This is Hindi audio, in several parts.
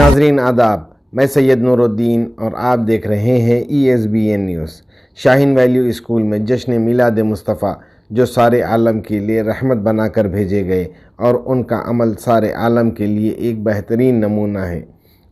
नाजरीन आदाब, मैं सैयद नूरुद्दीन और आप देख रहे हैं ESBN news. Shaheen value school में जश्न मिलाद मुस्तफ़ा जो सारे आलम के लिए रहमत बनाकर भेजे गए और उनका अमल सारे आलम के लिए एक बेहतरीन नमूना है।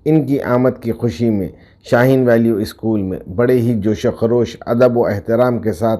इनकी आमद की खुशी में शाहीन वैल्यू स्कूल में बड़े ही जोश व खरोश, अदब व एहतराम के साथ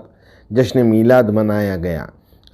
जश्न मिलाद मनाया गया।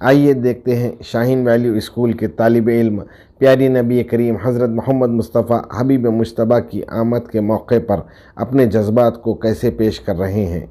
आइए देखते हैं शाहीन वैल्यू स्कूल के तालिब इल्म प्यारी नबी करीम हज़रत मोहम्मद मुस्तफ़ा हबीब मुश्तबा की आमद के मौके पर अपने जज्बात को कैसे पेश कर रहे हैं।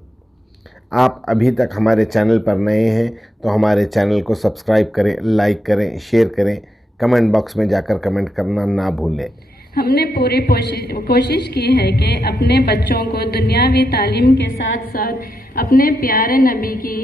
आप अभी तक हमारे चैनल पर नए हैं तो हमारे चैनल को सब्सक्राइब करें, लाइक करें, शेयर करें, कमेंट बॉक्स में जाकर कमेंट करना ना भूलें। हमने पूरी कोशिश की है कि अपने बच्चों को दुनियावी तालीम के साथ साथ अपने प्यारे नबी की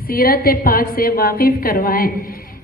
सीरत पाक से वाकिफ़ करवाएं।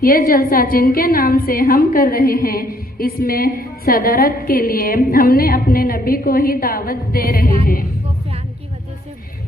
यह जलसा जिनके नाम से हम कर रहे हैं, इसमें सदरत के लिए हमने अपने नबी को ही दावत दे रहे हैं।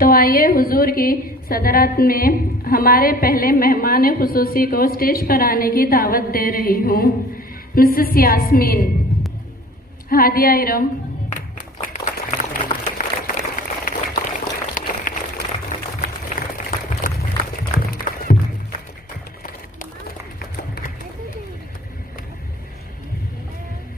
तो आइए हुजूर की सदरत में हमारे पहले मेहमान खुसूसी को स्टेज पर आने की दावत दे रही हूँ। मिसेस यास्मीन, हादिया इरम,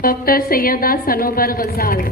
डॉक्टर सैयदा सनोबर गजाल,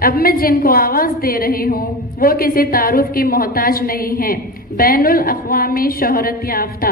अब मैं जिनको आवाज दे रही हूँ वो किसी तारुफ की मोहताज नहीं है, बैनुल अक़वामी शोहरत याफ्ता।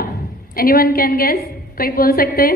Anyone can guess? कोई बोल सकते?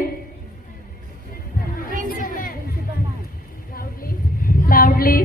Loudly?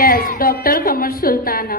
Yes, doctor Qamar Sultana.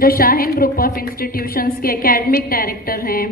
जो शाहीन ग्रुप ऑफ इंस्टीट्यूशंस के एकेडमिक डायरेक्टर हैं।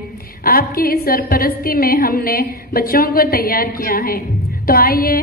आपकी इस सरपरस्ती में हमने बच्चों को तैयार किया है। तो आइए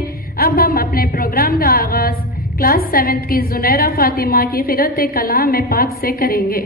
अब हम अपने प्रोग्राम का आगाज क्लास 7th की जुनैरा फातिमा की क़िरात कलाम पाक से करेंगे।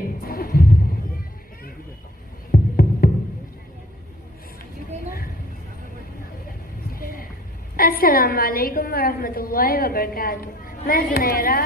अस्सलाम वालेकुम वरहमतुल्लाहि वबरकातुहू। मैं जुनैरा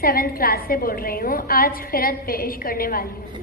7th क्लास से बोल रही हूँ। आज क़िरात पेश करने वाली हूँ।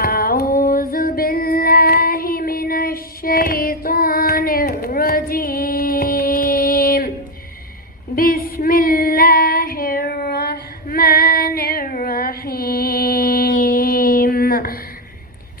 आऊज़ु बिल्लाहि मिनश शैतानिर रजीम। बिस्मिल्लाहिर रहमानिर रहीम।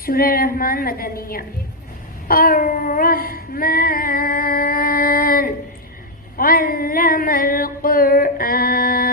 सूरह रहमान मदनिया। अर्रहमान अल्लमल क़ुरआन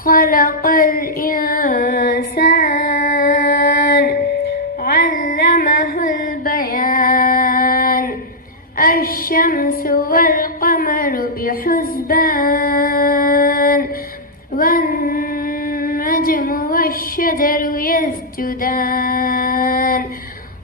ख़लक़ल इंसान अल्लमहुल बयान। अश-शम्सु वल क़मरु बिहुस्बान वन-नज्मु वश-शजरु यस्जुदान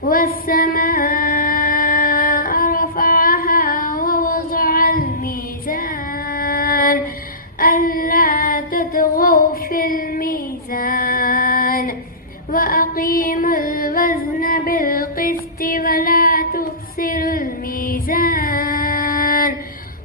वस-समाअ रफ़अहा ववज़अल मीज़ान अल्ला ततग़ौ फ़िल मीज़ान वअक़ीमुल वज़्न बिल क़िस्ति वला तुख़सिरुल मीज़ान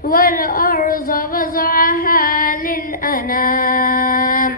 वल अर्ज़ वज़अहा लिल अनाम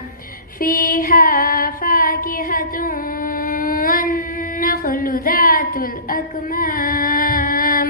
फ़ीहा फ़ाकिहतुन वन्नख़्लु ज़ातुल अकमाम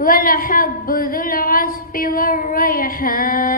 वलहब्बु ज़ुल अस्फ़ि वर्रैहान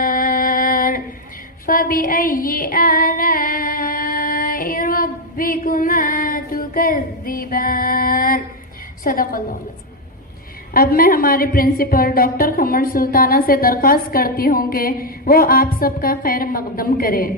फ़बिअय्यि आलाइ रब्बिकुमा तुकज़्ज़िबान। सदक़ल्लाहु। अब मैं हमारे प्रिंसिपल डॉक्टर कमर सुल्ताना से दरख्वास्त करती हूँ कि वो आप सबका खैर मकदम करें।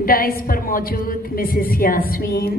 डाइस पर मौजूद मिसेस यास्मीन,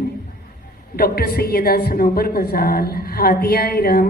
डॉक्टर सैयदा सनोबर गजाल, हादिया इरम,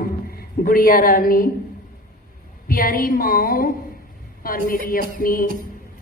गुड़िया रानी, प्यारी माओ और मेरी अपनी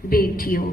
बेटियों,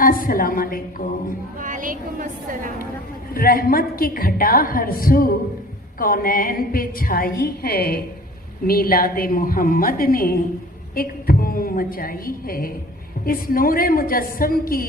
अस्सलाम वालेकुम। वालेकुम अस्सलाम। रहमत की घटा हर सू कौनैन पे छाई है, मीलादे मोहम्मद ने एक धूम मचाई है। इस नूरे मुजस्सम की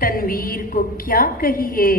तनवीर को क्या कहिए,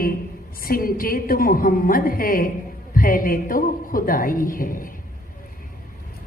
सिमटे तो मोहम्मद है, फैले तो खुदाई है।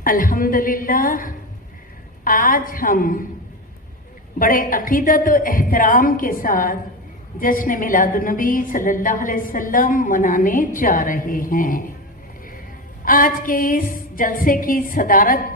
अल्हम्दुलिल्लाह, आज हम बड़े अकीदत और एहतराम के साथ जश्न मिलादुन्नबी सल्लल्लाहु अलैहि वसल्लम मनाने जा रहे हैं। आज के इस जलसे की सदारत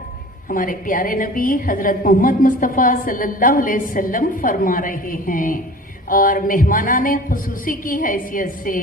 हमारे प्यारे नबी हजरत मोहम्मद मुस्तफ़ा सल्लल्लाहु अलैहि वसल्लम फरमा रहे हैं और मेहमानाने खुसूसी की हैसियत से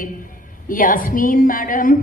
यास्मीन मैडम,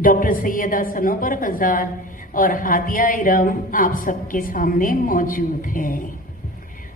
डॉक्टर सैयदा सनोबर गजाल और हादिया इरम आप सबके सामने मौजूद हैं।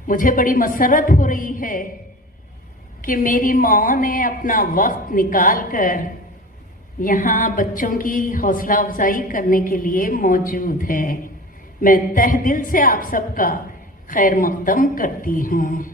मुझे बड़ी मसरत हो रही है कि मेरी माँ ने अपना वक्त निकाल कर यहाँ बच्चों की हौसला अफजाई करने के लिए मौजूद है। मैं तहे दिल से आप सबका खैर मकदम करती हूँ।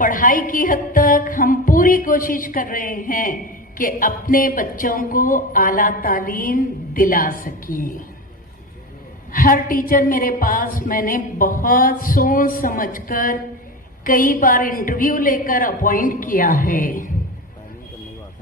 पढ़ाई की हद तक हम पूरी कोशिश कर रहे हैं कि अपने बच्चों को आला तालीम दिला सकें। हर टीचर मेरे पास मैंने बहुत सोच समझकर कई बार इंटरव्यू लेकर अपॉइंट किया है।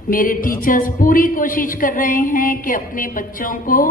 मेरे टीचर्स पूरी कोशिश कर रहे हैं कि अपने बच्चों को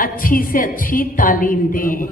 अच्छी से अच्छी तालीम दें।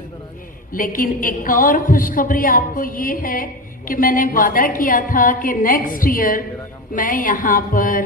लेकिन एक और खुशखबरी आपको ये है कि मैंने वादा किया था कि नेक्स्ट ईयर मैं यहाँ पर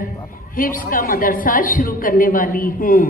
हिफ्स का मदरसा शुरू करने वाली हूँ।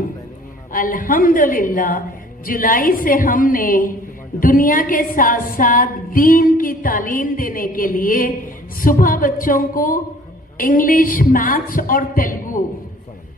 अल्हम्दुलिल्लाह, जुलाई से हमने दुनिया के साथ साथ दीन की तालीम देने के लिए सुबह बच्चों को इंग्लिश, मैथ्स और तेलुगु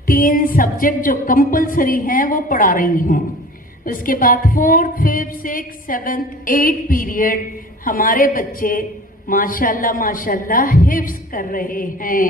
3 सब्जेक्ट जो कंपलसरी हैं वो पढ़ा रही हूँ। उसके बाद 4th, 5th, 6th, 7th, 8th period हमारे बच्चे माशाल्लाह माशाल्लाह हिफ्स कर रहे हैं।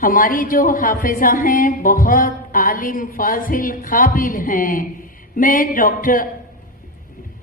हमारी जो हाफिजा हैं बहुत आलिम, फाजिल, काबिल हैं। मैं डॉक्टर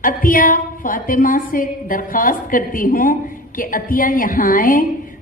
अतिया फातिमा से दरख्वास्त करती हूँ कि अतिया यहाँ आए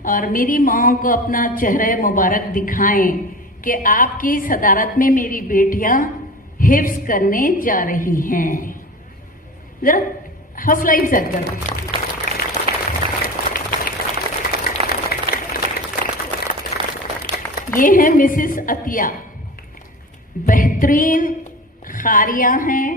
और मेरी माँ को अपना चेहरा मुबारक दिखाएं कि आपकी सदारत में मेरी बेटियाँ हिफ्स करने जा रही हैं। जरा हौसला अफजाई करो। ये है मिसेस अतिया, बेहतरीन खारिया हैं,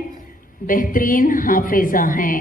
बेहतरीन हाफिजा हैं।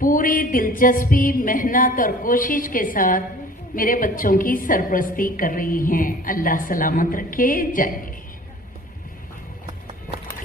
पूरी दिलचस्पी, मेहनत और कोशिश के साथ मेरे बच्चों की सरपरस्ती कर रही हैं। अल्लाह सलामत रखे। जाइए।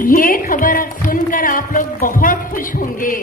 ये खबर अब सुनकर आप लोग बहुत खुश होंगे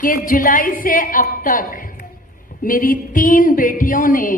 कि जुलाई से अब तक मेरी 3 बेटियों ने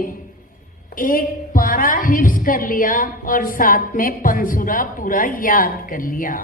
एक पारा हिफ्स कर लिया और साथ में पंसूरा पूरा याद कर लिया।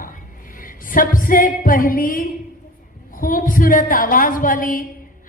सबसे पहली खूबसूरत आवाज वाली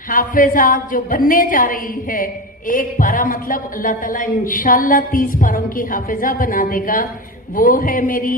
हाफिजा जो बनने जा रही है, एक पारा मतलब अल्लाह ताला इंशाल्लाह 30 पारों की हाफिजा बना देगा, वो है मेरी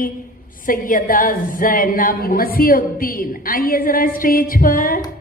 सैयदा ज़ैनब मसीहुद्दीन। आइए जरा स्टेज पर।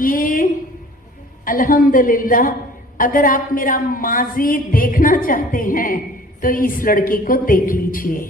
ये अल्हम्दुलिल्लाह, अगर आप मेरा माजी देखना चाहते हैं तो इस लड़की को देख लीजिए।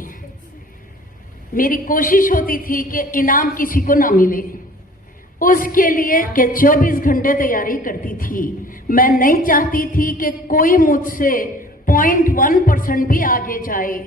मेरी कोशिश होती थी कि इनाम किसी को ना मिले, उसके लिए कि 24 घंटे तैयारी करती थी। मैं नहीं चाहती थी कि कोई मुझसे 0.1% भी आगे जाए।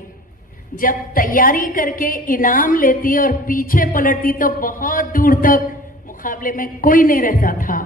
जब तैयारी करके इनाम लेती और पीछे पलटती तो बहुत दूर तक मुकाबले में कोई नहीं रहता था।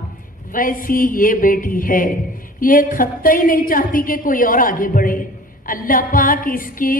वैसी ये बेटी है, ये कतई नहीं चाहती कि कोई और आगे बढ़े। अल्लाह पाक इसकी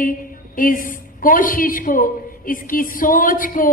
इस कोशिश को, इसकी सोच को,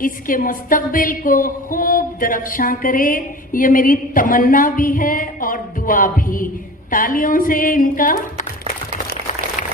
इसके मुस्तकबिल को खूब दरख्शां करे, ये मेरी तमन्ना भी है और दुआ भी। तालियों से इनका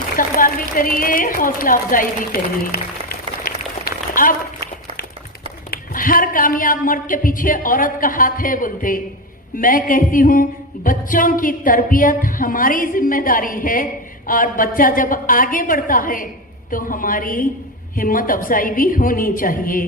इस्तकबाल भी करिए, हौसला अफजाई भी करिए। अब हर कामयाब मर्द के पीछे औरत का हाथ है बोलते, मैं कहती हूँ बच्चों की तरबियत हमारी जिम्मेदारी है, और बच्चा जब आगे बढ़ता है तो हमारी हिम्मत अफजाई भी होनी चाहिए।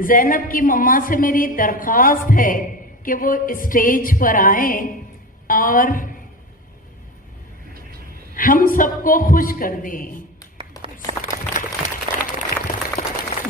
ज़ैनब की मम्मा से मेरी दरख्वास्त है कि वो स्टेज पर आए और हम सबको खुश कर दें।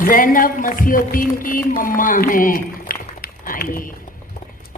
ज़ैनब मसीहुद्दीन की मम्मा हैं, आइए,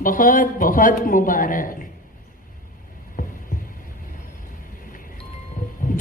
बहुत बहुत मुबारक।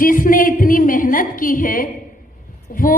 जिसने इतनी मेहनत की है वो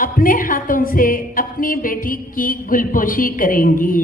अपने हाथों से अपनी बेटी की गुलपोशी करेंगी।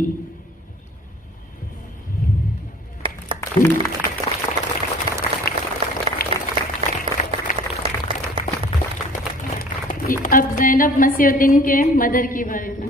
अब ज़ैनब मसीहुद्दीन के मदर की बारे में।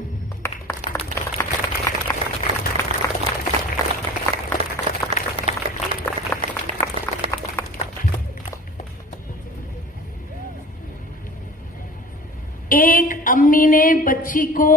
एक अम्मी ने बच्ची को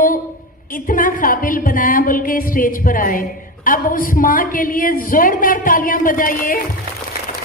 इतना काबिल बनाया बोल के स्टेज पर आए। अब उस माँ के लिए जोरदार तालियां बजाइए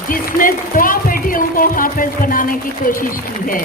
जिसने 2 बेटियों को हाफिज बनाने की कोशिश की है।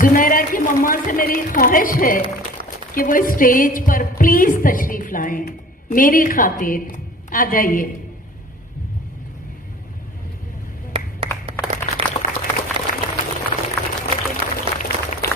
जुनैरा की मम्मा से मेरी ख्वाहिश है कि वो स्टेज पर प्लीज तशरीफ लाएं मेरी खातिर। आ जाइए।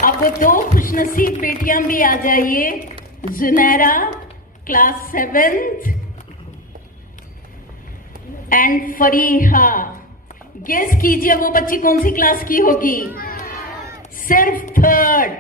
अब 2 खुशनसीब बेटियां भी आ जाइए। Junaira class 7th and Fariha. Guess कीजिए वो बच्ची कौन सी क्लास की होगी? सिर्फ 3rd।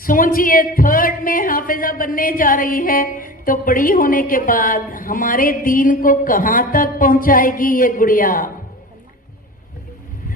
सोचिए 3rd में हाफिजा बनने जा रही है तो बड़ी होने के बाद हमारे दीन को कहां तक पहुंचाएगी ये गुड़िया।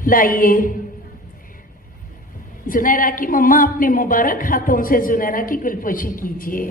लाइए जुनैरा की मम्मा अपने मुबारक हाथों से जुनैरा की गुलपोशी कीजिए।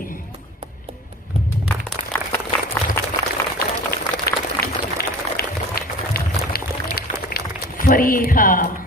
फरीहा।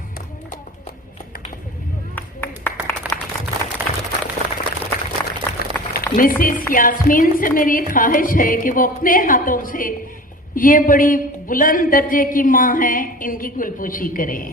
मिसिस यास्मीन से मेरी ख्वाहिश है कि वो अपने हाथों से, ये बड़ी बुलंद दर्जे की माँ हैं, इनकी गुलपोशी करें।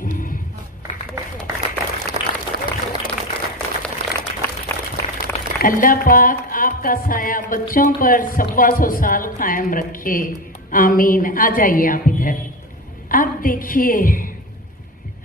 अल्लाह पाक आपका साया बच्चों पर 125 साल कायम रखे, आमीन। आ जाइए आप इधर। आप देखिए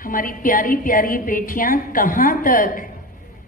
हमारी प्यारी प्यारी बेटियां कहाँ तक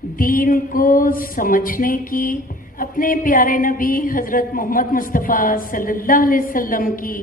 दीन को समझने की, अपने प्यारे नबी हजरत मोहम्मद मुस्तफ़ा सल्लल्लाहु अलैहि वसल्लम की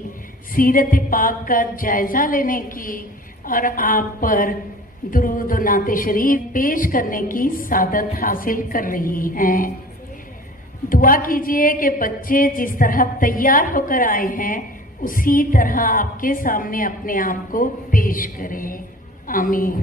सीरत पाक का जायजा लेने की और आप पर दुरूद और नाते शरीफ पेश करने की सादत हासिल कर रही हैं। दुआ कीजिए कि बच्चे जिस तरह तैयार होकर आए हैं उसी तरह आपके सामने अपने आप को पेश करें, आमीन।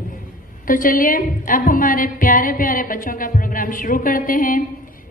तो चलिए अब हमारे प्यारे प्यारे बच्चों का प्रोग्राम शुरू करते हैं।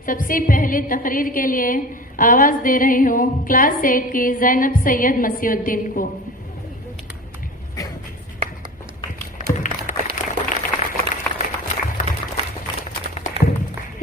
सबसे पहले तकरीर के लिए आवाज़ दे रही हूँ क्लास 8 की ज़ैनब सैयद मसीहुद्दीन को।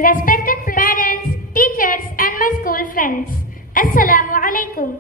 Respected parents, teachers and my school friends, Assalamu alaikum.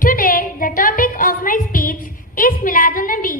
Today the topic of my speech is Miladun Nabi.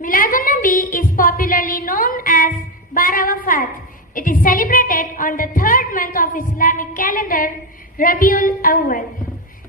Miladun Nabi is popularly known as Barawafat. It is celebrated on the 3rd month of Islamic calendar, Rabiul Awwal.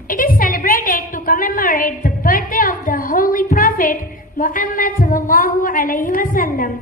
It is celebrated to commemorate the birthday of the Holy Prophet Muhammad sallallahu alaihi wasallam.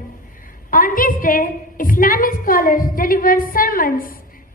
On this day, Islamic scholars deliver sermons,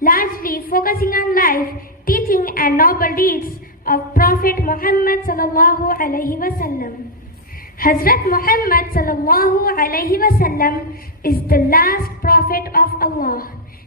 largely focusing on life, teaching and noble deeds of Prophet Muhammad sallallahu alaihi wasallam. Hazrat Muhammad sallallahu alaihi wasallam is the last prophet of Allah.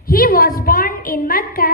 He was born in Mecca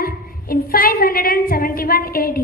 in 571 AD.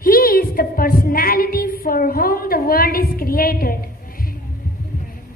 He is the personality for whom the world is created.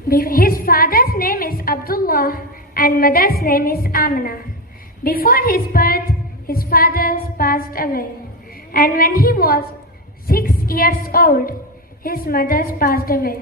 His father's name is Abdullah and mother's name is Amina. Before his birth, his father passed away. And when he was 6 years old, his mother passed away.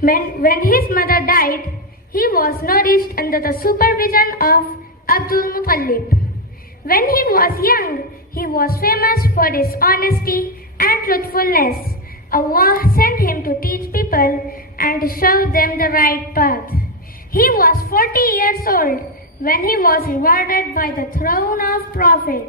When his mother died, he was nourished under the supervision of Abdul Muttalib. When he was young, he was famous for his honesty and truthfulness. Allah sent him to teach people and to show them the right path. He was 40 years old when he was rewarded by the throne of Prophet.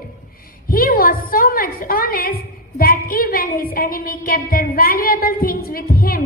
He was so much honest that even his enemy kept their valuable things with him.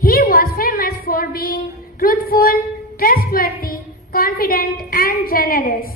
He was famous for being truthful, trustworthy, confident and generous.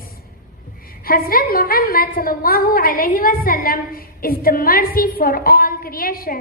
Hazrat Muhammad sallallahu alaihi wasallam is the mercy for all creation.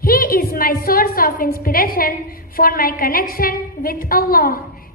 He is my source of inspiration for my connection with Allah.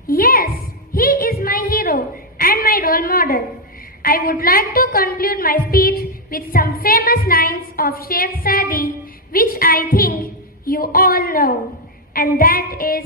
Yes, he is my hero and my role model. I would like to conclude my speech with some famous lines of Sheikh Sadi, which I think you all know, and that is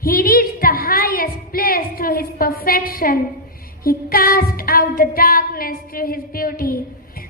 He reached the highest place through his perfection. He cast out the darkness through his beauty.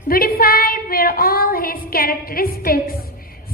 Beautified were all his characteristics.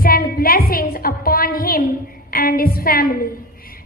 Send blessings upon him and his family.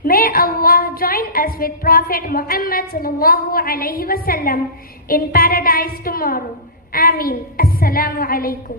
May Allah join us with Prophet Muhammad sallallahu alaihi wasallam in paradise tomorrow. Ameen. Assalamu alaikum.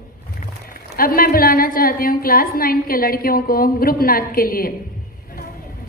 अब मैं बुलाना चाहती हूँ क्लास 9 के लड़कियों को ग्रुप नाच के लिए।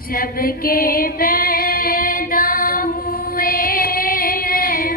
जब के पैदा हुए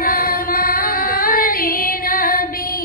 हमारे नबी,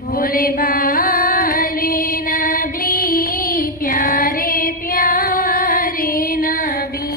भोले भाले नबी, प्यारे प्यारे नबी,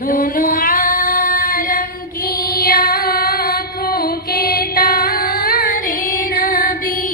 दोनों आलम की आँखों के तारे नबी,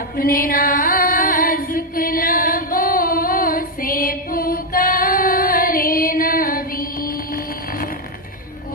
अपने नाजुक लबों से पुकारे नबी।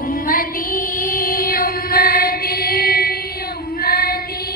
उम्मती उम्मती उम्मती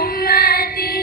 उम्मती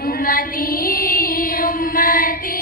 उम्मती उम्मती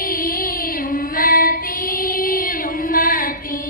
उम्मती उम्मती।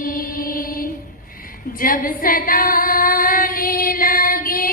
जब सताने लगे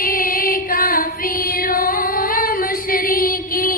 काफिरों मुशरिकीन,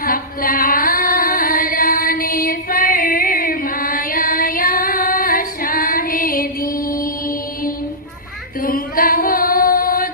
हक़ ताला ने फरमाया या शाहिदीन, तुम कहो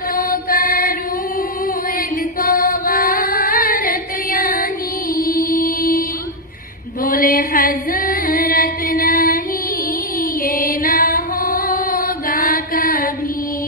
तो करूं इनको गारत यहीं, बोले हज़रत नहीं ये ना होगा कभी।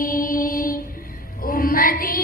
उम्मती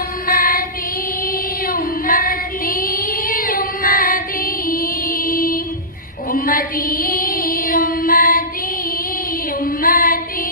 उम्मती उम्मती उम्मती उम्मती उम्मती उम्मती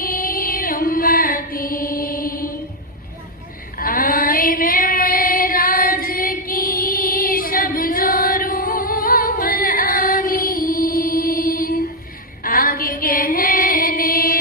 उम्मती। आए मेराज की शब जो रूहुल अमीन, आगे कहने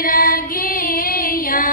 लगे या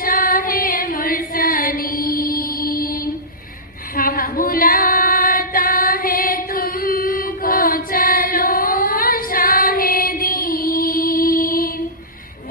शाहे मुरसलीन, हक़ बुलाता है तुमको चलो शाहिदीन,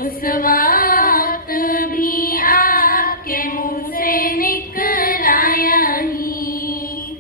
उस वक्त भी आपके मुंह से निकला यहीं,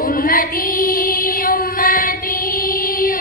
उम्मती उम्मती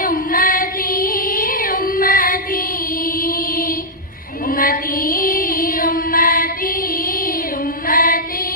उम्मती उम्मती उम्मती उम्मती उम्मती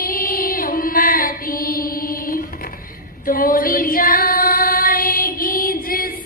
उम्मती। तोड़ी जाएगी जिस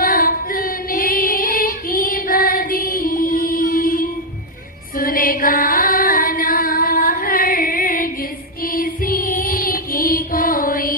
वक्त नेकी बदी, सुनेगा ना हरगिज़ किसी की कोई,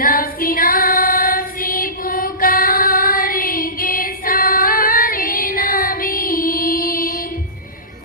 नफ्सी नफ्सी पुकारेंगे सारे नबी,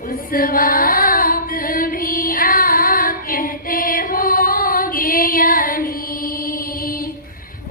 उस वक्त भी आप कहते होंगे यहीं,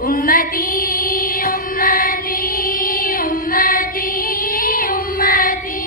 उम्मती उम्मती उम्मती उम्मती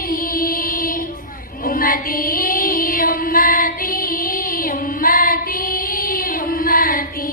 उम्मती उम्मती उम्मती उम्मती।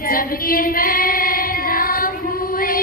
जब के पैदा हुए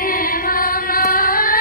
हैं हमारे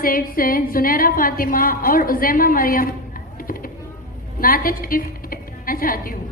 सेठ से जुनैरा फातिमा और उज़ैमा मरियम नाते शरीफ कहना चाहती हूँ।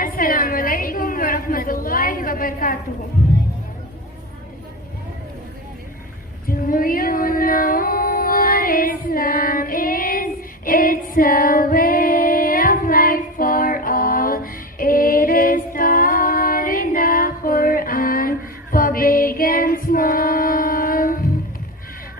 अस्सलामु अलैकुम वरहमतुल्लाहि वबरकातुहू। Do you know what Islam is? It's a way of life for all. It is taught in the Quran for big and small.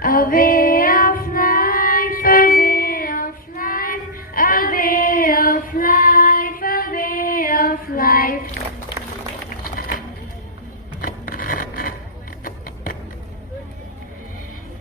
A way of life, a way of life, a way of life, a way of life.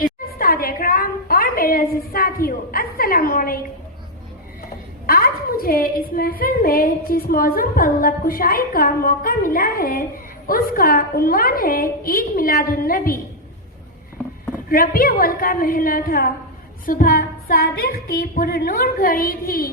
इस्ताद-ए-किराम और मेरे अजीज साथियों, अस्सलामु अलैकुम। आज मुझे इस महफिल में जिस मौजू पर लब कुशाई का मौका मिला है उसका उन्वान है ईद मिलादुन्नबी। रबी अव्वल का महीना था। सुबह सादिक की पुरनूर घड़ी थी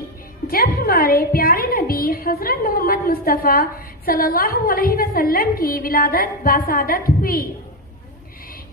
जब हमारे प्यारे नबी हजरत मोहम्मद मुस्तफ़ा सल्लल्लाहु अलैहि वसल्लम की विलादत बासादत हुई।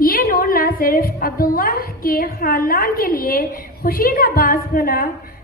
ये नूर न सिर्फ अब्दुल्ला के खानदान के लिए खुशी का बास बना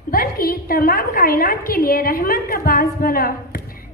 बल्कि तमाम कायनात के लिए रहमत का बास बना।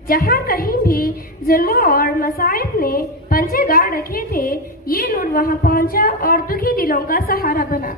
जहाँ कहीं भी जुल्मों और मसाइब ने पंजे गाड़ रखे थे, ये नूर वहाँ पहुँचा और दुखी दिलों का सहारा बना।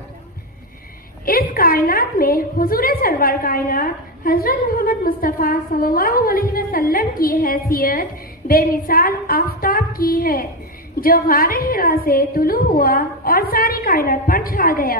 इस कायनात में हुजूर सरवर कायनात हजरत मोहम्मद मुस्तफ़ा सल्लल्लाहु अलैहि वसल्लम की हैसियत बेमिसाल आफताब की है जो गारे हिरा से तुलू हुआ और सारी कायनात पर छा गया।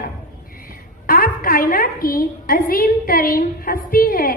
आप कायनात की अजीम तरीन हस्ती है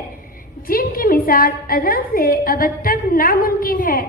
जिनकी मिसाल अज़ल से अबद तक नामुमकिन है।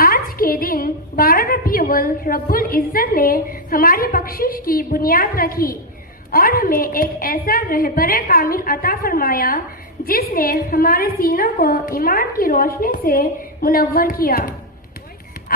आज के दिन 12 रबी अव्वल रब्बुल इज़्ज़त ने हमारी बख्शिश की बुनियाद रखी और हमें एक ऐसा रहबर कामिल अता फरमाया जिसने हमारे सीनों को ईमान की रोशनी से मुनव्वर किया।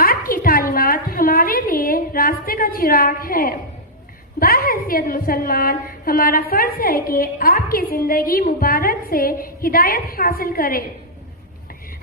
आपकी तालीमात हमारे लिए रास्ते का चिराग है। बाहैसियत मुसलमान हमारा फर्ज है कि आपकी ज़िंदगी मुबारक से हिदायत हासिल करें।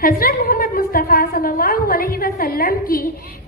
हज़रत मोहम्मद मुस्तफ़ा सल्लल्लाहु अलैहि वसल्लम की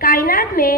कायनात में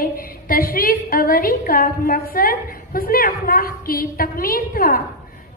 तशरीफ़ अवरी का मकसद हुस्न अखलाक की तकमील था,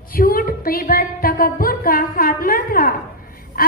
झूठ, ग़ीबत, तकब्बुर का खात्मा था।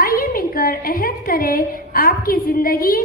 आइए मिलकर अहद करें आपकी ज़िंदगी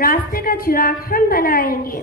रास्ते का चिराग हम बनाएंगे।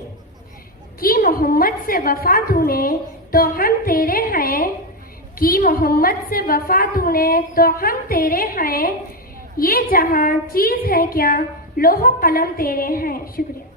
कि मोहम्मद से वफा तूने तो हम तेरे हैं, कि मोहम्मद से वफा तूने तो हम तेरे हैं, ये जहां चीज़ है क्या लोहो कलम तेरे हैं। शुक्रिया।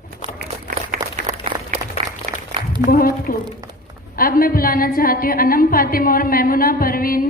बहुत खूब। अब मैं बुलाना चाहती हूँ अनम फातिमा और मैमुना परवीन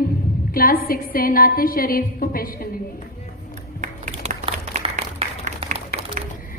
क्लास 6 से नाते शरीफ को पेश करने के लिए।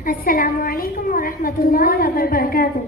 अस्सलामु अलैकुम व रहमतुल्लाहि व बरकातुहू।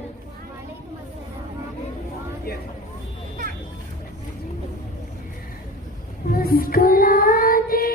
मुस्कुराते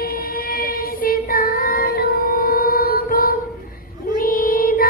सितारों को नींद आ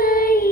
गई,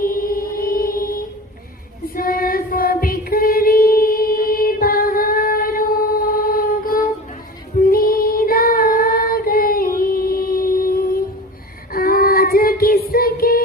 ज़ुल्फ़ बिखरी बहारों को नींद आ गई। आज किसके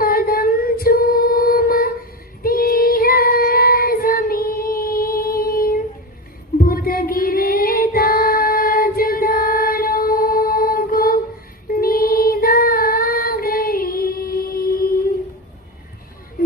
कदम चूमती है ज़मीन, बुत गिरे ताजदारों को नींद आ गई।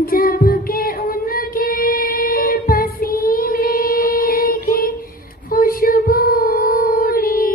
जबकि उनके पसीने की खुशबू उड़ी,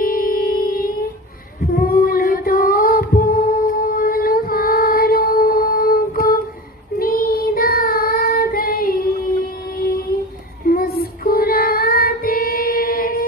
फूल तो फूल हारों को नींद आ गई। मुस्कुराते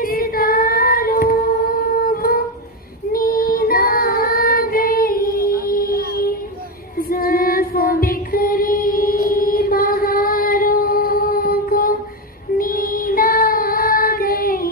सितारों को नींद आ गई, ज़ुल्फ़ बिखरी बहारों को नींद आ गई।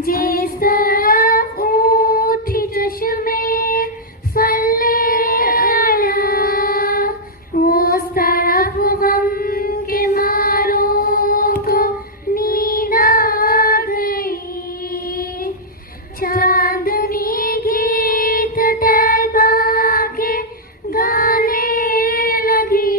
जिस तरफ उठी चश्मे फले आया, उस तरफ गम के मारों को नींद आ गई। चांदनी गीत तैबा के गाने लगी,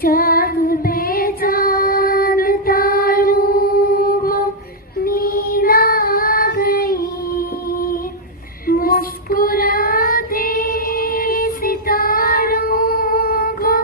चाँद पे चाँद तारों को नींद आ गई, मुस्कुराते सितारों को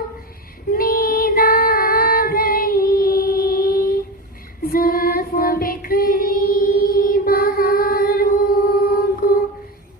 नींद आ गई, ज़ुल्फ़ों बिखरी बहारों को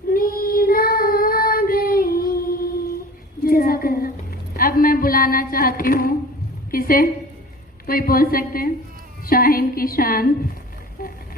नींद आ गई। जज़ाकल्लाह। अब मैं बुलाना चाहती हूँ किसे, कोई बोल सकते हैं? शाहीन की शान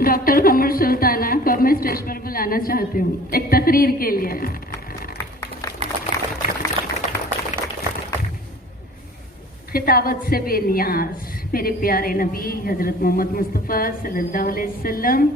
डॉक्टर कमर सुल्ताना को मैं स्टेज पर बुलाना चाहती हूँ एक तकरीर के लिए। खिताबत से बेनियाज मेरे प्यारे नबी हजरत मोहम्मद मुस्तफ़ा सल्लल्लाहु अलैहि वसल्लम,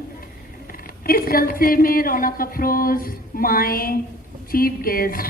इस जलसे में रौनक अफरोज माएँ, चीफ गेस्ट,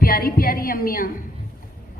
प्यारी प्यारी अम्मियाँ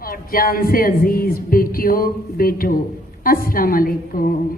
और जान से अजीज बेटियों बेटों, अस्सलाम वालेकुम।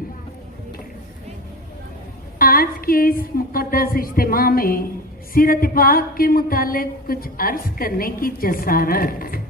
आज के इस मुक़द्दस इज्तिमा में सीरत पाक के मुतालिक कुछ अर्ज करने की जसारत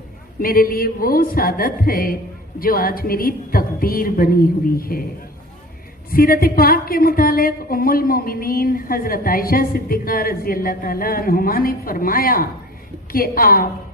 मेरे लिए वो सादत है जो आज मेरी तकदीर बनी हुई है। सीरत पाक के मुतालिक उम्मुल मोमिनीन हजरत आयशा सिद्दीक़ा रज़ी अल्लाह ताला अन्हुमा ने फरमाया कि आप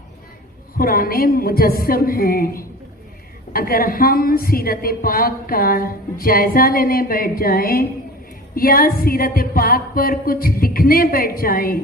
कुरान मुजस्सम हैं। अगर हम सीरत पाक का जायजा लेने बैठ जाएं या सीरत पाक पर कुछ लिखने बैठ जाएं,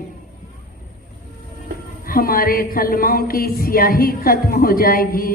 हमारे कलमों की स्याही खत्म हो जाएगी,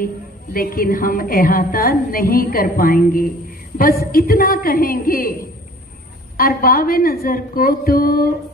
लेकिन हम अहाता नहीं कर पाएंगे। बस इतना कहेंगे, अरबाब नजर को तो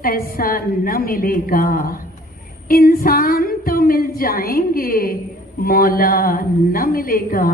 ऐसा न मिलेगा, इंसान तो मिल जाएंगे, मौला न मिलेगा।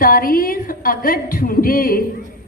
तारीख अगर ढूंढे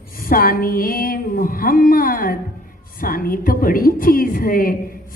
सानिए मोहम्मद, सानी तो बड़ी चीज है,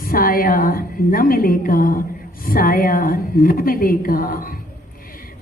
साया न मिलेगा, साया न मिलेगा।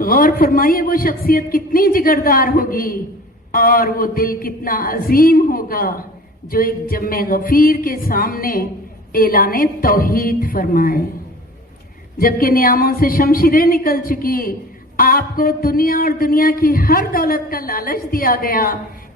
गौर फरमाइए वो शख्सियत कितनी जिगरदार होगी और वो दिल कितना अजीम होगा जो एक जम्मे गफीर के सामने ऐलाने तौहीद फरमाए। जबकि नियामों से शमशीरें निकल चुकी, आपको दुनिया और दुनिया की हर दौलत का लालच दिया गया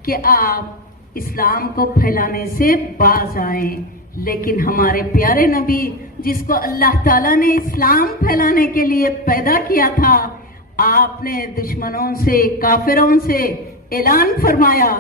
कि आप इस्लाम को फैलाने से बाज आए, लेकिन हमारे प्यारे नबी जिसको अल्लाह ताला ने इस्लाम फैलाने के लिए पैदा किया था, आपने दुश्मनों से, काफिरों से ऐलान फरमाया,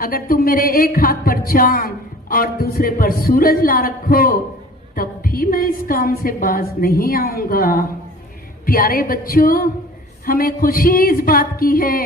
अगर तुम मेरे एक हाथ पर चांद और दूसरे पर सूरज ला रखो तब भी मैं इस काम से बाज नहीं आऊंगा। प्यारे बच्चों, हमें खुशी इस बात की है,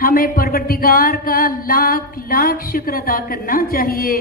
हमें परवरदिगार का लाख लाख शुक्र अदा करना चाहिए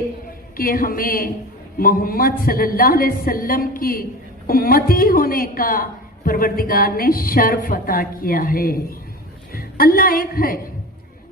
कि हमें मोहम्मद सल्लल्लाहु अलैहि वसल्लम की उम्मती होने का परवरदिगार ने शर्फ अता किया है। अल्लाह एक है,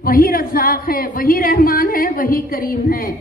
वही रज़ाक है, वही रहमान है, वही करीम है।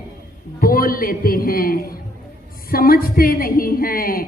बोल लेते हैं, समझते नहीं हैं।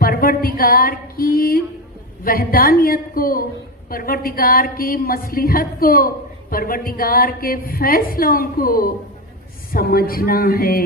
परवरदिगार की वहदानियत को, परवरदिगार की मसलिहत को, परवरदिगार के फैसलों को समझना है।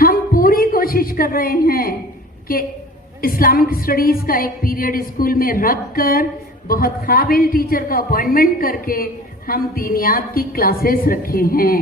हम पूरी कोशिश कर रहे हैं कि इस्लामिक स्टडीज का एक पीरियड स्कूल में रखकर बहुत काबिल टीचर का अपॉइंटमेंट करके हम दीनियात की क्लासेस रखे हैं,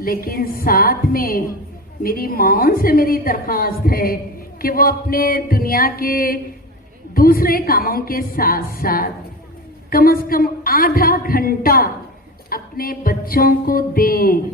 लेकिन साथ में मेरी माओं से मेरी दरख्वास्त है कि वो अपने दुनिया के दूसरे कामों के साथ साथ कम से कम आधा घंटा अपने बच्चों को दें,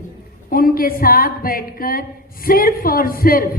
उनके साथ बैठकर सिर्फ और सिर्फ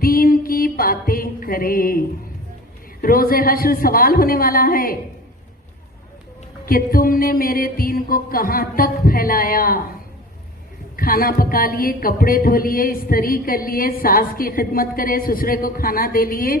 दीन की बातें करें। रोज़े हश्र सवाल होने वाला है कि तुमने मेरे दीन को कहां तक फैलाया। खाना पका लिए, कपड़े धो लिए, इस्त्री कर लिए, सास की खिदमत करे, ससुरे को खाना दे लिए,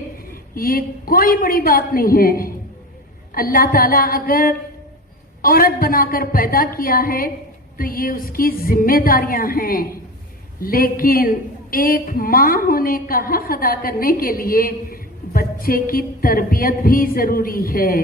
ये कोई बड़ी बात नहीं है। अल्लाह ताला अगर औरत बनाकर पैदा किया है तो ये उसकी जिम्मेदारियां हैं, लेकिन एक माँ होने का हक अदा करने के लिए बच्चे की तरबियत भी जरूरी है।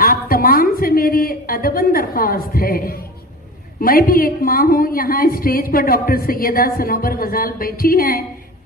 आप तमाम से मेरी अदबन दरख्वास्त है, मैं भी एक माँ हूँ। यहाँ स्टेज पर डॉक्टर सैयदा सनोबर गजाल बैठी हैं,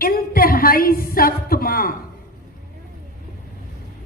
इंतहाई सख्त माँ।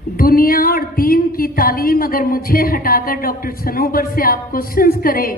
दुनिया और दीन की तालीम अगर मुझे हटाकर डॉक्टर सनोबर से आप क्वेश्चंस करें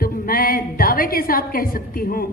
तो मैं दावे के साथ कह सकती हूँ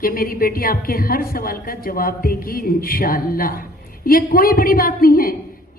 कि मेरी बेटी आपके हर सवाल का जवाब देगी इंशाअल्लाह। ये कोई बड़ी बात नहीं है,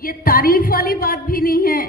ये तारीफ वाली बात भी नहीं है,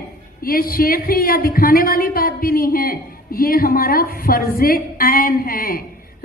ये शेखी या दिखाने वाली बात भी नहीं है, ये हमारा फर्ज ऐन है।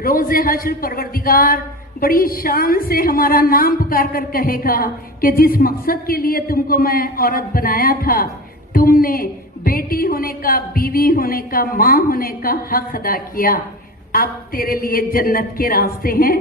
रोज़े हश्र परवरदिगार बड़ी शान से हमारा नाम पुकार कर कहेगा कि जिस मकसद के लिए तुमको मैं औरत बनाया था, तुमने बेटी होने का, बीवी होने का, माँ होने का हक अदा किया। अब तेरे लिए जन्नत के रास्ते हैं,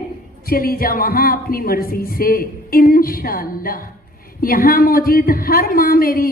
चली जा वहां अपनी मर्जी से इंशाअल्लाह। यहाँ मौजूद हर माँ मेरी,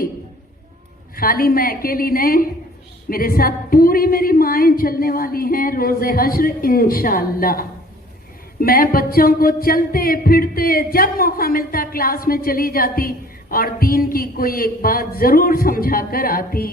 खाली मैं अकेली नहीं, मेरे साथ पूरी मेरी माएँ चलने वाली हैं रोज़े हश्र इंशाअल्लाह। मैं बच्चों को चलते फिरते जब मौका मिलता क्लास में चली जाती और दीन की कोई एक बात जरूर समझा कर आती।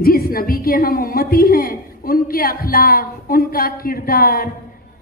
जिस नबी के हम उम्मती हैं, उनके अखलाक, उनका किरदार,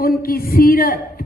उनकी सीरत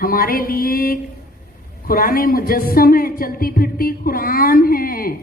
हमारे लिए कुरान मुजस्सम है, चलती फिरती कुरान है।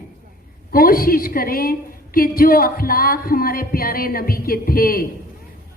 कोशिश करें कि जो अखलाक हमारे प्यारे नबी के थे,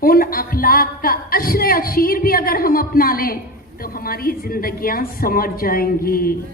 उन अखलाक का अशर अशीर भी अगर हम अपना लें तो हमारी जिंदगियां संवर जाएंगी।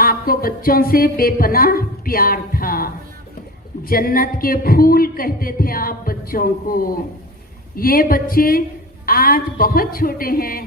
आपको बच्चों से बेपनाह प्यार था, जन्नत के फूल कहते थे आप बच्चों को। ये बच्चे आज बहुत छोटे हैं,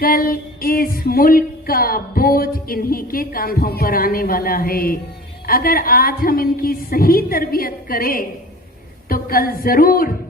कल इस मुल्क का बोझ इन्हीं के कंधों पर आने वाला है। अगर आज हम इनकी सही तरबियत करें तो कल जरूर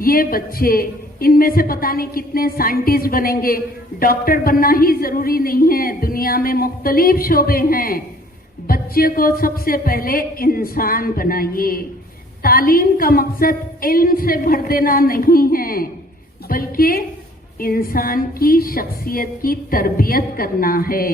ये बच्चे, इनमें से पता नहीं कितने साइंटिस्ट बनेंगे। डॉक्टर बनना ही जरूरी नहीं है, दुनिया में मुख्तलिफ शोबे हैं। बच्चे को सबसे पहले इंसान बनाइए। तालीम का मकसद इल्म से भर देना नहीं है, बल्कि इंसान की शख्सियत की तरबियत करना है।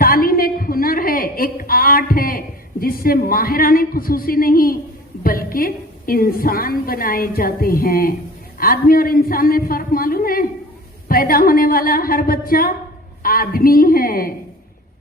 तालीम एक हुनर है, एक आर्ट है, जिससे माहिराने खुसूसी नहीं बल्कि इंसान बनाए जाते हैं। आदमी और इंसान में फर्क मालूम है? पैदा होने वाला हर बच्चा आदमी है।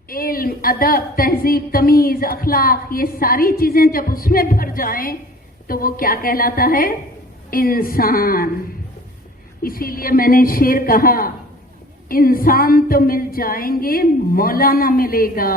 इल्म, अदब, तहजीब, तमीज, अखलाक, ये सारी चीजें जब उसमें भर जाएं तो वो क्या कहलाता है? इंसान। इसीलिए मैंने शेर कहा, इंसान तो मिल जाएंगे, मौलाना मिलेगा।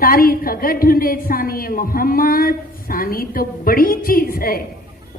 तारीख अगर ढूंढे सानी मोहम्मद, सानी तो बड़ी चीज है,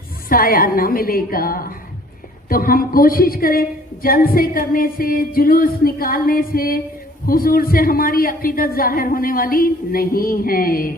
साया ना मिलेगा। तो हम कोशिश करें, जलसे करने से, जुलूस निकालने से हुजूर से हमारी अकीदत जाहिर होने वाली नहीं है।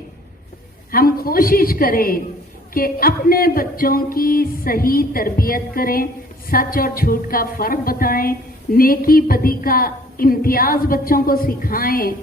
हम कोशिश करें कि अपने बच्चों की सही तरबियत करें, सच और झूठ का फर्क बताएं, नेकी बदी का इम्तियाज बच्चों को सिखाएं।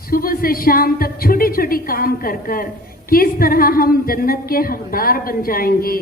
सुबह से शाम तक छोटी छोटी काम कर कर किस तरह हम जन्नत के हकदार बन जाएंगे।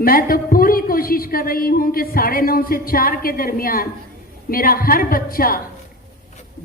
मैं तो पूरी कोशिश कर रही हूं कि 9:30 से 4 के दरमियान मेरा हर बच्चा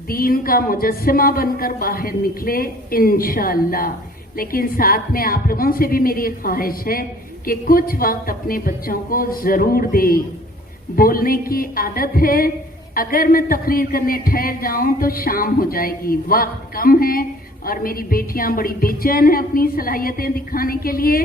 दीन का मुजस्समा बनकर बाहर निकले इंशाअल्लाह। लेकिन साथ में आप लोगों से भी मेरी ख्वाहिश है कि कुछ वक्त अपने बच्चों को जरूर दें। बोलने की आदत है, अगर मैं तकरीर करने ठहर जाऊं तो शाम हो जाएगी, वक्त कम है और मेरी बेटियां बड़ी बेचैन हैं अपनी सलाहियतें दिखाने के लिए।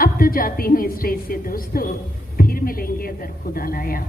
अब तो जाती हूँ स्टेज से दोस्तों, फिर मिलेंगे अगर खुदा लाया।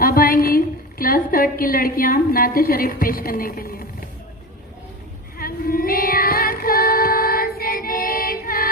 अब आएंगी क्लास 3 की लड़कियां नाते शरीफ पेश करने के लिए। हमने आँखों से देखा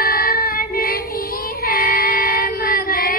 नहीं है मगर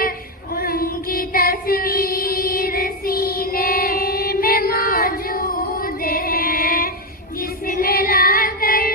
उनकी तस्वीर सीने में मौजूद है, जिसने लाकर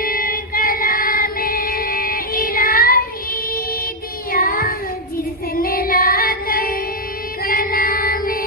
कलामे इलाही दिया, जिसने लाकर कलामे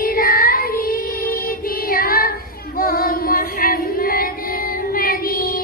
इलाही दिया, वो मोहम्मद मदीना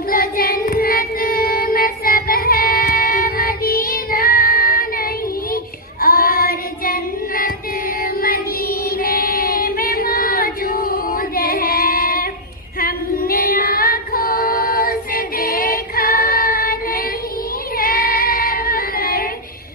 तो जन्नत में सब है मदीना नहीं, और जन्नत मदीने में मौजूद है। हमने आँखों से देखा नहीं है, मगर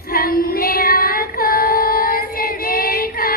हमने आँखों से देखा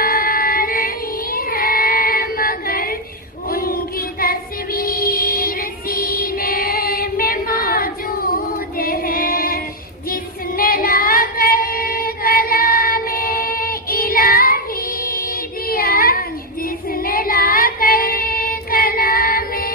नहीं है, मगर उनकी तस्वीर सीने में मौजूद है। जिसने लाकर कलामे इलाही दिया, जिसने लाकर कलामे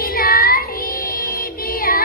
इलाही दिया,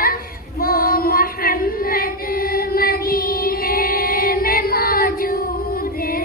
वो मोहम्मद मदीने में मौजूद है।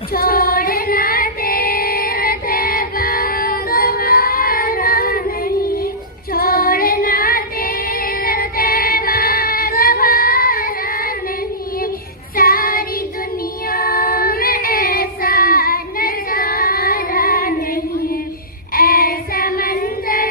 छोड़ना तेरा तैबा गवारा नहीं, छोड़ना तेरा तैबा गवारा नहीं। सारी दुनिया में ऐसा नजारा नहीं, ऐसा मंजर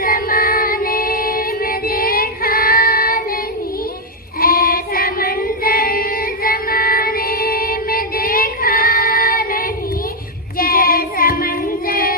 जमाने में देखा नहीं, ऐसा मंजर जमाने में देखा नहीं, जैसा मंजर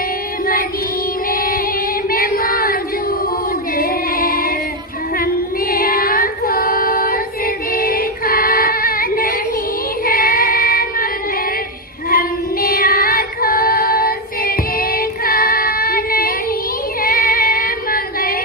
मदीने में मौजूद है। हमने आँखों से देखा नहीं है, मगर हमने आँखों से देखा नहीं है, मगर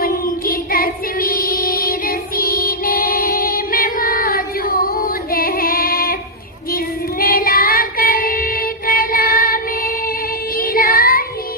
उनकी तस्वीर सीने में मौजूद है। जिसने लाकर कलामे इलाही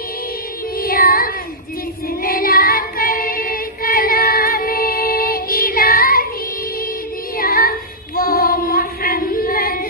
दिया, जिसने लाकर कलामे इलाही दिया, वो मोहम्मद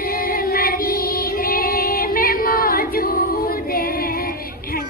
मदीने में मौजूद है।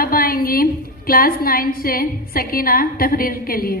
अब आएंगी क्लास 9 से सकीना तकरीर के लिए।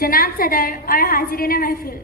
जनाब सदर और हाजिरीन महफिल,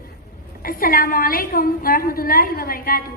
अस्सलामु अलैकुम वरहमतुल्लाहि वबरकातुहू।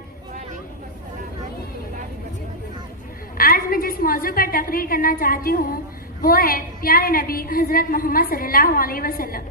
आज मैं जिस मौजू पर तकरीर करना चाहती हूँ वो है प्यारे नबी हज़रत मोहम्मद सल्लल्लाहु अलैहि वसल्लम।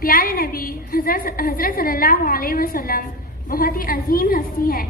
प्यारे नबी हज़रत सल्लल्लाहु अलैहि वसल्लम बहुत ही अजीम हस्ती है।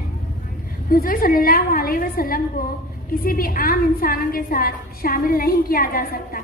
हुज़ूर सल्लल्लाहु अलैहि वसल्लम को किसी भी आम इंसानों के साथ शामिल नहीं किया जा सकता।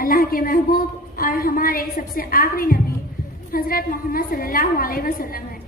अल्लाह के महबूब और हमारे सबसे आखिरी नबी हज़रत मोहम्मद सल्लल्लाहु अलैहि वसल्लम है।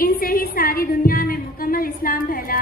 इनसे ही सारी दुनिया में मुकम्मल इस्लाम फैला।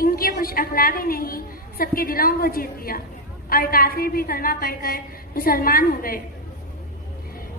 इनकी खुश अखलाक़ी ने ही सबके दिलों को जीत लिया और काफिर भी कलमा पढ़कर मुसलमान हो गए।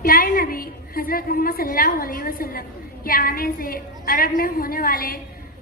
प्यारे नबी हज़रत मोहम्मद सल्लल्लाहु अलैहि वसल्लम के आने से अरब में होने वाले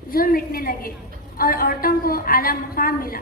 जुल्म मिटने लगे और औरतों को आला मुकाम मिला।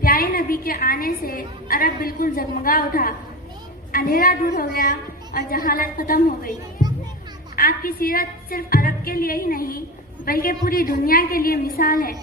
प्यारे नबी के आने से अरब बिल्कुल जगमगा उठा, अंधेरा दूर हो गया और जहालत खत्म हो गई। आपकी सीरत सिर्फ अरब के लिए ही नहीं बल्कि पूरी दुनिया के लिए मिसाल है।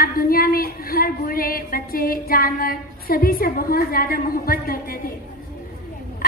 आप दुनिया में हर बूढ़े, बच्चे, जानवर सभी से बहुत ज़्यादा मोहब्बत करते थे।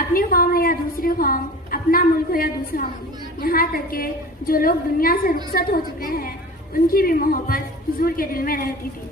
अपनी कौम है या दूसरी कौम, अपना मुल्क हो या दूसरा मुल्क, यहाँ तक कि जो लोग दुनिया से रुखसत हो चुके हैं उनकी भी मोहब्बत हुजूर के दिल में रहती थी।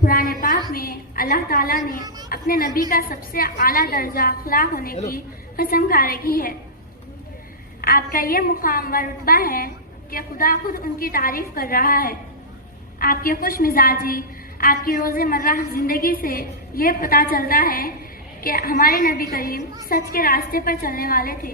कुरान पाक में अल्लाह ताला ने अपने नबी का सबसे आला दर्जा अखलाक होने की कसम खा रखी है। आपका ये मुकाम व रुतबा है कि खुदा खुद उनकी तारीफ कर रहा है। आपकी खुश मिजाजी, आपकी रोज़मर्रा ज़िंदगी से ये पता चलता है कि हमारे नबी करीम सच के रास्ते पर चलने वाले थे।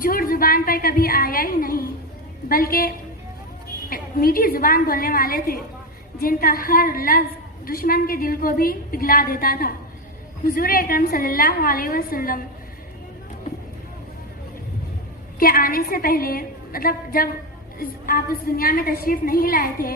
झूठ जुबान पर कभी आया ही नहीं, बल्कि मीठी जुबान बोलने वाले थे जिनका हर लफ्ज़ दुश्मन के दिल को भी पिघला देता था। हुजूर अकरम सल्लल्लाहु अलैहि वसल्लम के आने से पहले, मतलब जब आप इस दुनिया में तशरीफ़ नहीं लाए थे,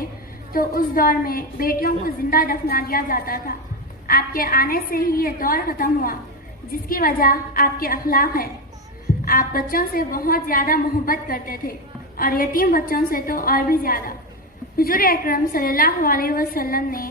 तो उस दौर में बेटियों को जिंदा दफना दिया जाता था। आपके आने से ही ये दौर ख़त्म हुआ, जिसकी वजह आपके अखलाक है। आप बच्चों से बहुत ज़्यादा मोहब्बत करते थे और यतीम बच्चों से तो और भी ज़्यादा। हुजूर अकरम सल्लल्लाहु अलैहि वसल्लम ने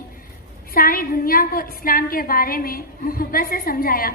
सारी दुनिया को इस्लाम के बारे में मोहब्बत से समझाया,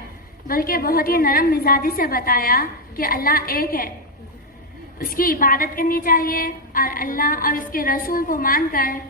बल्कि बहुत ही नरम मिजाजी से बताया कि अल्लाह एक है, उसकी इबादत करनी चाहिए और अल्लाह और उसके रसूल को मानकर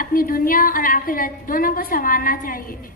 अपनी दुनिया और आखिरत दोनों को संवारना चाहिए।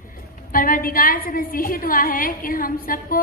परवरदिगार से बस यही दुआ है कि हम सबको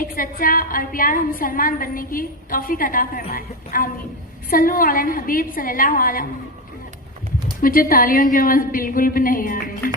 एक सच्चा और प्यारा मुसलमान बनने की तौफीक अता फरमाए। आमीन। सल्लु अला हबीब सल्लल्लाहु अलैहि वसल्लम। मुझे तालियों की आवाज़ बिल्कुल भी नहीं आ रही।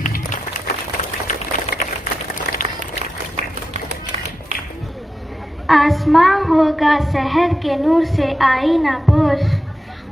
आसमां होगा शहर के नूर से आईना पोश,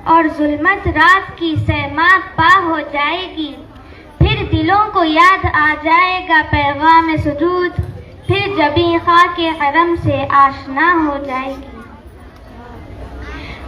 और जुल्मत रात की सहमात पा हो जाएगी। फिर दिलों को याद आ जाएगा पैगाम सुजूद, फिर जबीं खाके हरम से आशना हो जाएगी।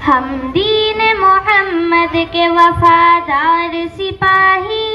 हम दीन मोहम्मद के वफादार सिपाही,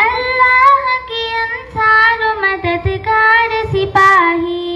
अल्लाह के अंसार मददगार सिपाही।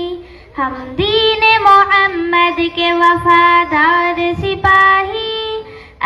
हम दीन मोहम्मद के वफादार सिपाही,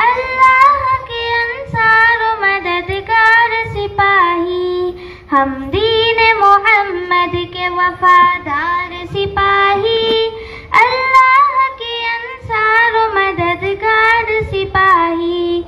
अल्लाह के अंसार मददगार सिपाही। हम दीन मोहम्मद के वफादार सिपाही, अल्लाह के अंसार मददगार सिपाही।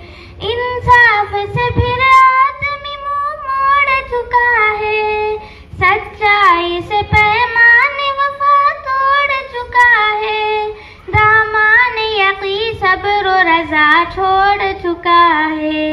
इंसाफ से फिर आदमी मुंह मोड़ चुका है, सच्चाई से पैमान वफा तोड़ चुका है। दामान यकी सब्र रजा छोड़ चुका है।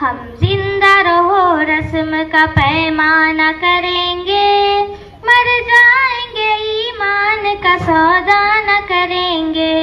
हम जिंदा रहो रस्म का पैमाना करेंगे, मर जाएंगे ईमान का सौदा न करेंगे।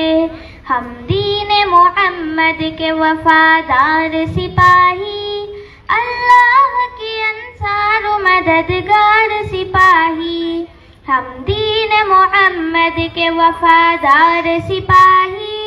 हम दीन मोहम्मद के वफादार सिपाही, अल्लाह के अंसार मददगार सिपाही। हम दीन मोहम्मद के वफादार सिपाही,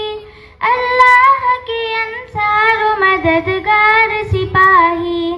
अल्लाह के अंसार मददगार सिपाही।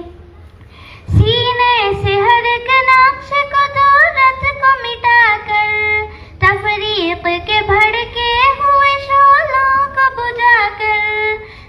सीने से हर एक नक्श को दौलत को मिटाकर, तफरीक के भड़के हुए शोलों को बुझाकर,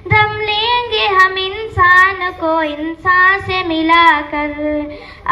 दम लेंगे हम इंसान को इंसान से मिलाकर।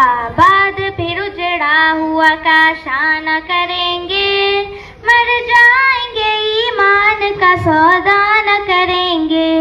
आबाद फिर उजड़ा हुआ का शान करेंगे, मर जाएंगे ईमान का सौदा न करेंगे।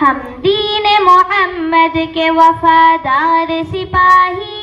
हम दीन मोहम्मद के वफादार सिपाही,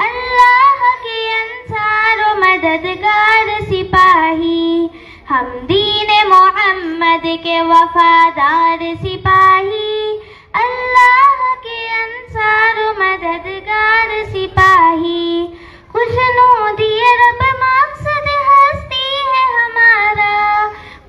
अल्लाह के अंसार मददगार सिपाही। हम दीन मोहम्मद के वफादार सिपाही, अल्लाह के अंसार मददगार सिपाही। खुशनूदी रब मकसद हस्ती है हमारा,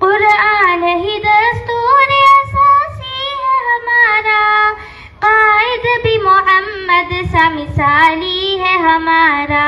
कुरान ही दस्तूर असासी है हमारा। कायद भी मोहम्मद सा मिसाली है हमारा।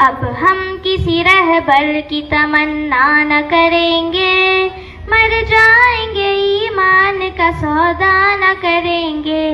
अब हम किसी रहबर की तमन्ना न करेंगे, मर जाएंगे ईमान का सौदा न करेंगे।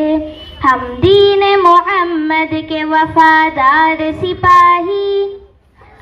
हम दीन मोहम्मद के वफादार सिपाही,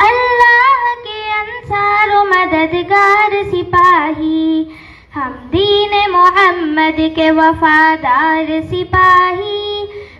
अल्लाह के अंसार मददगार सिपाही। हम दीन मोहम्मद के वफादार सिपाही,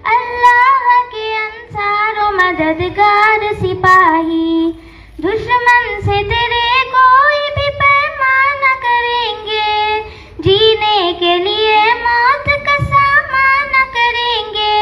अल्लाह के अंसार मददगार सिपाही। दुश्मन से तेरे कोई भी पैमाना करेंगे, जीने के लिए मौत का सामना करेंगे।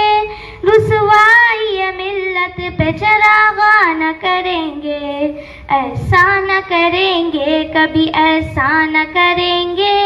रुसवाई मिल्लत पे चरागा न करेंगे, ऐसा न करेंगे कभी ऐसा न करेंगे।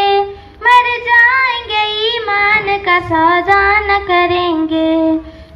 मर जाएंगे ईमान का सौदा न करेंगे।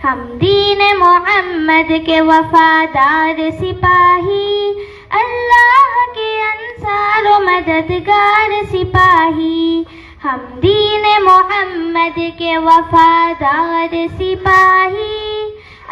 हम दीन मोहम्मद के वफादार सिपाही, अल्लाह के अंसार मददगार सिपाही। हम दीन मोहम्मद के वफादार सिपाही,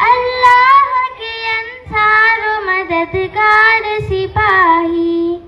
अल्लाह के अंसार मददगार सिपाही।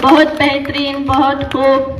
बहुत बेहतरीन, बहुत खूब।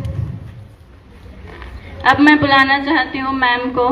अब मैं बुलाना चाहती हूँ मैम को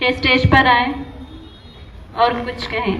कि स्टेज पर आए और कुछ कहें।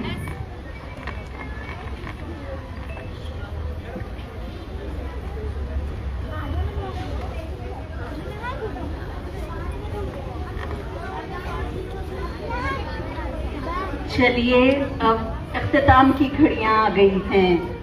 चलिए, अब इख्तिताम की घड़ियां आ गई हैं।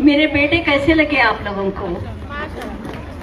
मेरे बेटे कैसे लगे आप लोगों को?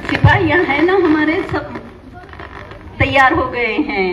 सिपाहियां हैं ना हमारे, सब तैयार हो गए हैं।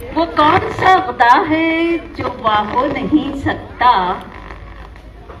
वो कौन सा खुदा है जो वाहो नहीं सकता,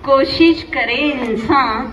कोशिश करे इंसान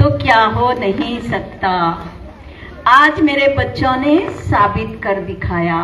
तो क्या हो नहीं सकता। आज मेरे बच्चों ने साबित कर दिखाया।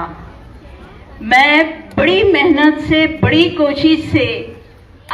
मैं बड़ी मेहनत से, बड़ी कोशिश से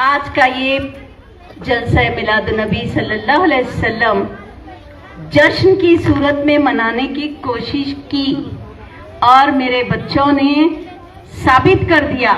आज का ये जलसा मिलादुन्नबी सल्लल्लाहु अलैहि वसल्लम जश्न की सूरत में मनाने की कोशिश की और मेरे बच्चों ने साबित कर दिया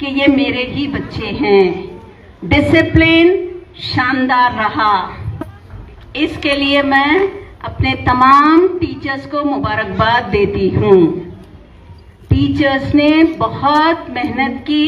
कि ये मेरे ही बच्चे हैं। डिसिप्लिन शानदार रहा। इसके लिए मैं अपने तमाम टीचर्स को मुबारकबाद देती हूँ। टीचर्स ने बहुत मेहनत की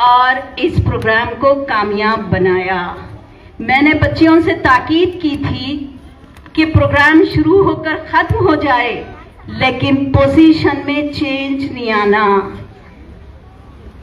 और इस प्रोग्राम को कामयाब बनाया। मैंने बच्चियों से ताकीद की थी कि प्रोग्राम शुरू होकर खत्म हो जाए लेकिन पोजीशन में चेंज नहीं आना।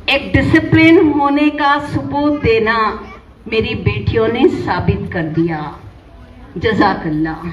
एक डिसिप्लिन होने का सबूत देना मेरी बेटियों ने साबित कर दिया। जज़ाकल्लाह।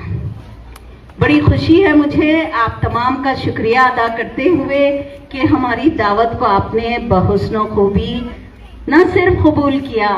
बड़ी खुशी है मुझे आप तमाम का शुक्रिया अदा करते हुए कि हमारी दावत को आपने बहुस्नो खूबी न सिर्फ कबूल किया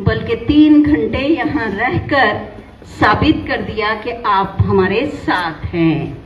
बल्कि 3 घंटे यहाँ रहकर साबित कर दिया कि आप हमारे साथ हैं।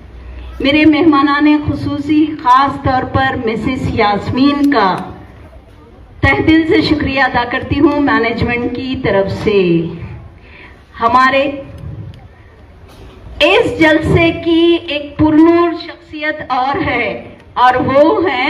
मेरे मेहमानाने खुसूसी खास तौर पर मिसेस यास्मीन का तहे दिल से शुक्रिया अदा करती हूँ मैनेजमेंट की तरफ से। हमारे इस जलसे की एक पुरनूर शख्सियत और है और वो है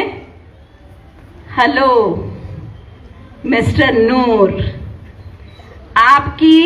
हेलो मिस्टर नूर। आपकी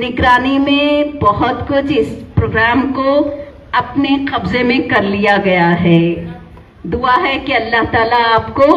निगरानी में बहुत कुछ इस प्रोग्राम को अपने कब्जे में कर लिया गया है। दुआ है कि अल्लाह ताला आपको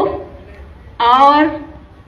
और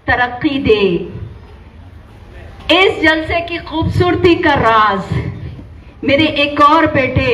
तरक्की दे। इस जलसे की खूबसूरती का राज मेरे एक और बेटे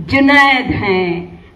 जुनैद हैं।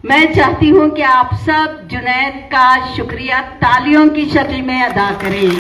मैं चाहती हूं कि आप सब जुनैद का शुक्रिया तालियों की शक्ल में अदा करें।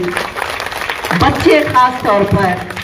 बच्चे खास तौर पर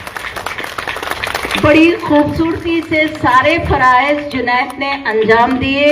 बड़ी खूबसूरती से सारे फराइज जुनैद ने अंजाम दिए।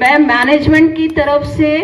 मैं मैनेजमेंट की तरफ से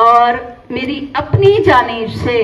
और मेरी अपनी जानिब से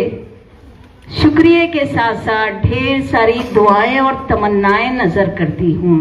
शुक्रिया के साथ साथ ढेर सारी दुआएं और तमन्नाएं नजर करती हूँ।